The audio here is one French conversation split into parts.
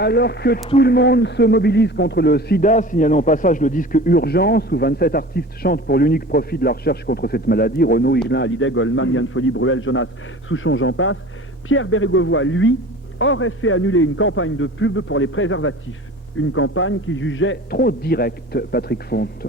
Alors que tout le monde se mobilise contre le sida, signalant au passage le disque Urgence, où 27 artistes chantent pour l'unique profit de la recherche contre cette maladie, Renaud, Higelin, Hallyday, Goldman, Yann Folly, Bruel, Jonas, Souchon, j'en passe, Pierre Bérégovoy, lui, aurait fait annuler une campagne de pub pour les préservatifs. Une campagne qu'il jugeait trop directe, Patrick Fonte.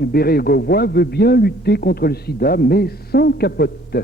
Bérégovoy veut bien lutter contre le sida, mais sans capote.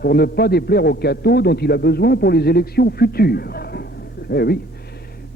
Pour ne pas déplaire aux cathos dont il a besoin pour les élections futures. Eh oui,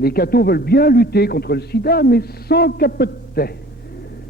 les cathos veulent bien lutter contre le sida, mais sans capote.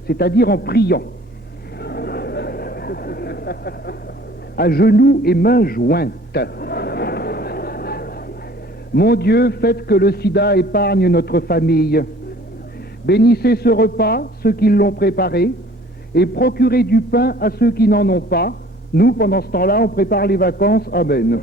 C'est-à-dire en priant. À genoux et mains jointes. Mon Dieu, faites que le sida épargne notre famille. Bénissez ce repas, ceux qui l'ont préparé, et procurez du pain à ceux qui n'en ont pas. Nous, pendant ce temps-là, on prépare les vacances. Amen.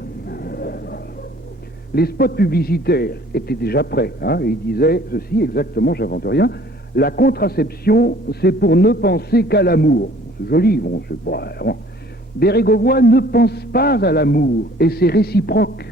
Les spots publicitaires étaient déjà prêts. Et ils disaient ceci, exactement, j'invente rien. La contraception, c'est pour ne penser qu'à l'amour. C'est joli, bon, c'est pas... Bon. Bérégovoy ne pense pas à l'amour, et c'est réciproque.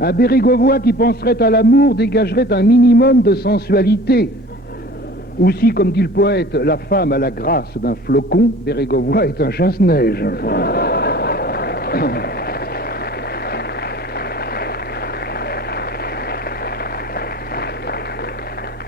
Un Bérégovoy qui penserait à l'amour dégagerait un minimum de sensualité. Ou si, comme dit le poète, la femme a la grâce d'un flocon, Bérégovoy est un chasse-neige.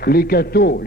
Les cathos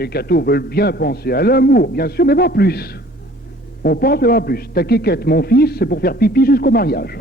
veulent bien penser à l'amour, bien sûr, mais pas plus. On pense, mais pas plus. Ta quéquette, mon fils, c'est pour faire pipi jusqu'au mariage.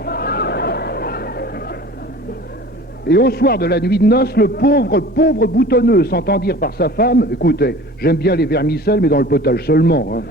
Et au soir de la nuit de noces, le pauvre boutonneux s'entend dire par sa femme, « Écoutez, j'aime bien les vermicelles, mais dans le potage seulement. »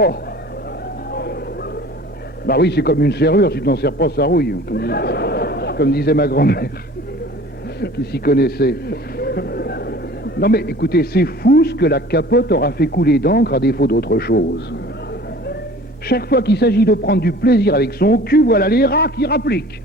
Oh. Bah oui, c'est comme une serrure, si tu n'en serres pas, ça rouille. Comme disait ma grand-mère, qui s'y connaissait. Non mais écoutez, c'est fou ce que la capote aura fait couler d'encre à défaut d'autre chose. Chaque fois qu'il s'agit de prendre du plaisir avec son cul, voilà les rats qui rappliquent.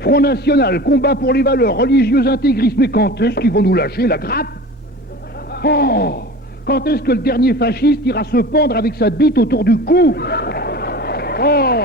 Front National, combat pour les valeurs religieuses intégristes, mais quand est-ce qu'ils vont nous lâcher la grappe? Oh! Quand est-ce que le dernier fasciste ira se pendre avec sa bite autour du cou? Oh!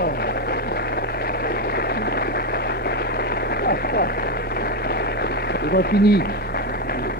C'est pas fini.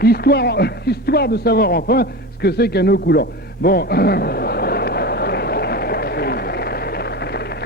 Histoire de savoir enfin ce que c'est qu'un nœud coulant. Bon.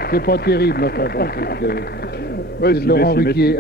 C'est pas terrible, enfin. Ouais, c'est Laurent Ruquier.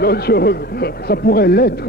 L'autre chose. Ça pourrait l'être.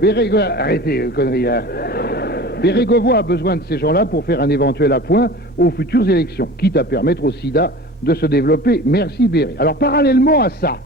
Bérégovoy, arrêtez, conneries. Bérégovoy a besoin de ces gens-là pour faire un éventuel appoint aux futures élections, quitte à permettre au sida de se développer. Merci Béré. Alors, parallèlement à ça,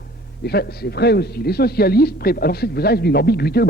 et ça, c'est vrai aussi, les socialistes préparent... Alors, vous avez une ambiguïté...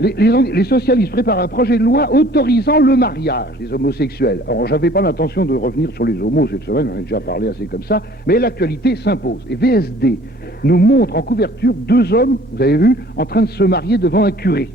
Les socialistes préparent un projet de loi autorisant le mariage des homosexuels. Alors, j'avais pas l'intention de revenir sur les homos cette semaine, on a déjà parlé assez comme ça, mais l'actualité s'impose. Et VSD nous montre en couverture 2 hommes, vous avez vu, en train de se marier devant un curé.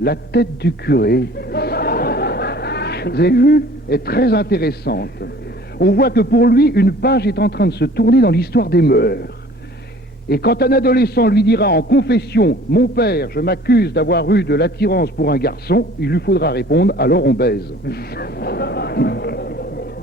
La tête du curé, vous avez vu, est très intéressante. On voit que pour lui, une page est en train de se tourner dans l'histoire des mœurs. Et quand un adolescent lui dira en confession « Mon père, je m'accuse d'avoir eu de l'attirance pour un garçon », il lui faudra répondre « Alors on baise ».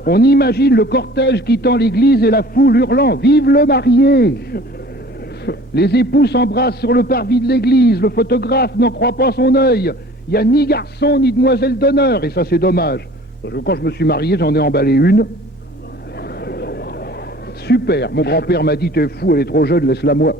On imagine le cortège quittant l'église et la foule hurlant « Vive le marié !» Les époux s'embrassent sur le parvis de l'église, le photographe n'en croit pas son œil. Il n'y a ni garçon ni demoiselle d'honneur, et ça c'est dommage. Parce que quand je me suis marié, j'en ai emballé une. Super, mon grand-père m'a dit, t'es fou, elle est trop jeune, laisse-la moi.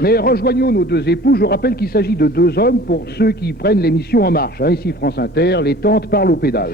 Mais rejoignons nos 2 époux, je rappelle qu'il s'agit de 2 hommes pour ceux qui prennent l'émission En Marche. Ici France Inter, les tantes parlent aux pédales.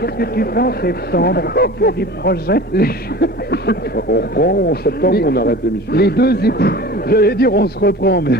Qu'est-ce que tu penses, septembre, du projet? On reprend en septembre, on arrête l'émission. Les 2 époux... J'allais dire on se reprend, mais...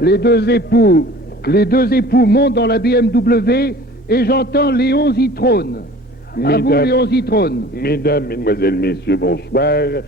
Les deux époux montent dans la BMW et j'entends Léon Zitrone. À vous, Léon Zitrone. Mesdames, Mesdemoiselles, Messieurs, bonsoir.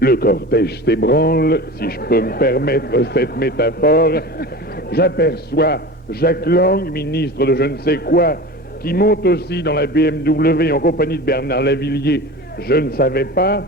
Le cortège s'ébranle, si je peux me permettre cette métaphore. J'aperçois Jacques Lang, ministre de je ne sais quoi, qui monte aussi dans la BMW en compagnie de Bernard Lavillier, je ne savais pas,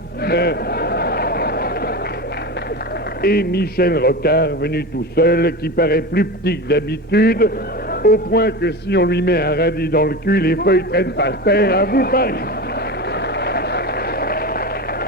et Michel Rocard, venu tout seul, qui paraît plus petit que d'habitude, au point que si on lui met un radis dans le cul, les feuilles traînent par terre, à vous Paris.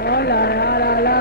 Oh là là là là.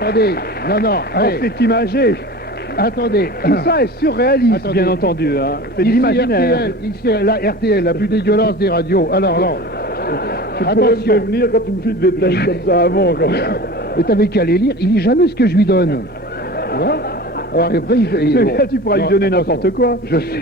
Attendez, non, allez, C'est imagé. attendez. Tout ça est surréaliste, Attendez. bien entendu. Hein. C'est de Ici l'imaginaire. RTL, ici la RTL, la plus dégueulasse des radios. Alors, Tu pourrais me attention, prévenir quand tu me files des textes comme ça avant, quand même. mais t'avais qu'à les lire, il lit jamais ce que je lui donne. Tu vois? Alors après, Mais là, tu pourras lui donner n'importe quoi. Je sais.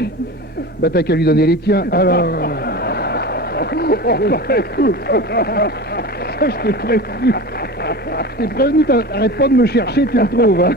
Bah t'as qu'à lui donner les tiens. Alors. Ça, je t'ai prévenu. Je t'ai prévenu, arrête pas de me chercher, tu le trouves. Hein.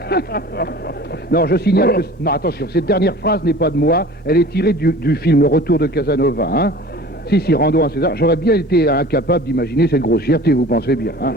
Non, je signale que... Non, attention, cette dernière phrase n'est pas de moi, elle est tirée du film Le Retour de Casanova. Hein. Si, Rando à César. J'aurais bien été incapable d'imaginer cette grossièreté, vous pensez bien. Hein.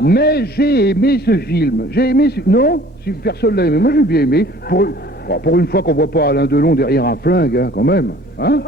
Mais j'ai aimé ce film. J'ai aimé ce... Non, si personne l'a aimé, moi j'ai bien aimé. Pour une fois qu'on voit pas Alain Delon derrière un flingue, hein, quand même. Hein.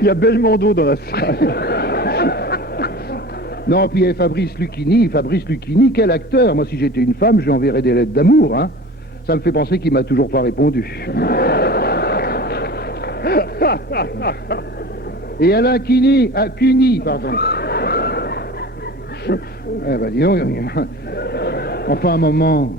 Il y a Belmondo dans la salle. Non, puis il y a Fabrice Lucchini, quel acteur. Moi, si j'étais une femme, je lui enverrais des lettres d'amour. Hein. Ça me fait penser qu'il m'a toujours pas répondu. Et Alain Cuny, pardon. Eh ben, dis donc, enfin un moment.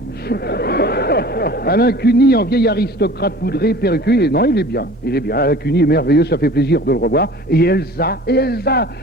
Alain Cuny en vieil aristocrate poudré, perruqué, non, il est bien. Alain Cuny est merveilleux, ça fait plaisir de le revoir. Et Elsa,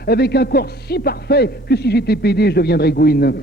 avec un corps si parfait que si j'étais PD, je deviendrais Gwyn.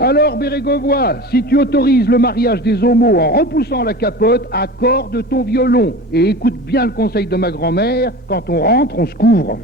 Alors, Bérégovoy, si tu autorises le mariage des homos en repoussant la capote, accorde ton violon et écoute bien le conseil de ma grand-mère, quand on rentre, on se couvre.